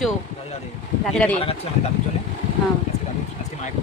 চো রাধে রাধে। দাদুর জন্য হ্যাঁ আজকে মায়ের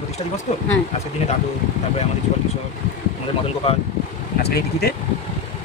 প্রতিষ্ঠা দিবস তো হ্যাঁ আজকের দিনে দাদু, তারপরে আমাদের জীবন কিশোর, আমাদের মদন গোপাল আজকের এই তিথিতে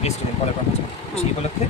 এসেছিলেন কলার প্রার্থনা। সেই উপলক্ষে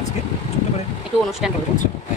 আজকে ছোট্ট করে একটু অনুষ্ঠান করবো,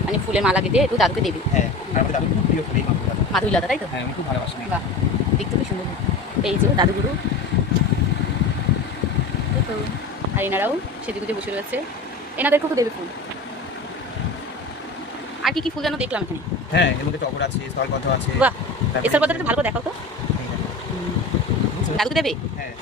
মানে ফুলের মালা কেটে একটু দাদুকে দেবে। হ্যাঁ, আর আমাদের দাদু খুব প্রিয় ফুল এই মাধুরী লতা, তাই তো? হ্যাঁ, আমি খুব ভালোবাসি। বাহ, দেখতে খুব সুন্দর। এই যে দাদুগুরু, আর এনারাও সেদিকে বসে রয়েছে, এনাদেরকেও তো দেবে ফুল। আর কি কি ফুল যেন দেখলাম এখানে। হ্যাঁ, এর মধ্যে টগর আছে, স্থলপদ্ম আছে। বাহ, এসব কথাটা তো ভালো করে দেখাও তো। দাদুকে দেবে? হ্যাঁ,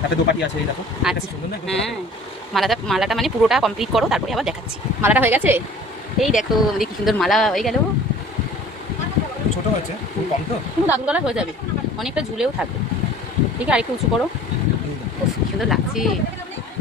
তারপরে দোপাটি আছে, এই দেখো। আচ্ছা, সুন্দর না? হ্যাঁ, মালাটা মানে পুরোটা কমপ্লিট করো, তারপরে আবার দেখাচ্ছি। মালাটা হয়ে গেছে, এই দেখো কি সুন্দর মালা হয়ে গেল। ছোট হয়েছে, খুব কম তো। কিন্তু দাদুর গলা হয়ে যাবে, অনেকটা ঝুলেও থাকবে। ঠিক আছে, আরেকটু উঁচু করো। কি সুন্দর লাগছে,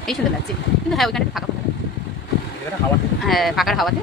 এই সুন্দর লাগছে। কিন্তু হ্যাঁ, ওইখানে ফাঁকা ফাঁকা, হ্যাঁ ফাঁকার হাওয়াতে।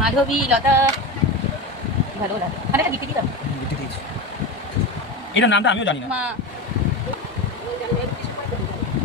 মাধবী লতা ভালো লাগে। মানে গিফট দিতাম, এটার নামটা আমিও জানি না।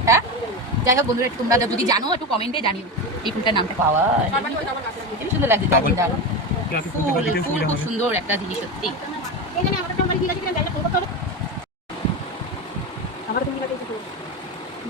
হ্যাঁ, যাই হোক বন্ধুরা, তোমরা যদি জানো একটু কমেন্টে জানিও এই ফুলটার নামটা। পাওয়া খুব সুন্দর লাগছে, ফুল ফুল খুব সুন্দর একটা জিনিস সত্যি।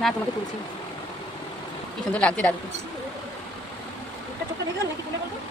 না তোমাকে তুলছি, কি সুন্দর লাগছে দাদুকে।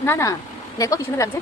না না, দেখো কি সুন্দর লাগছে।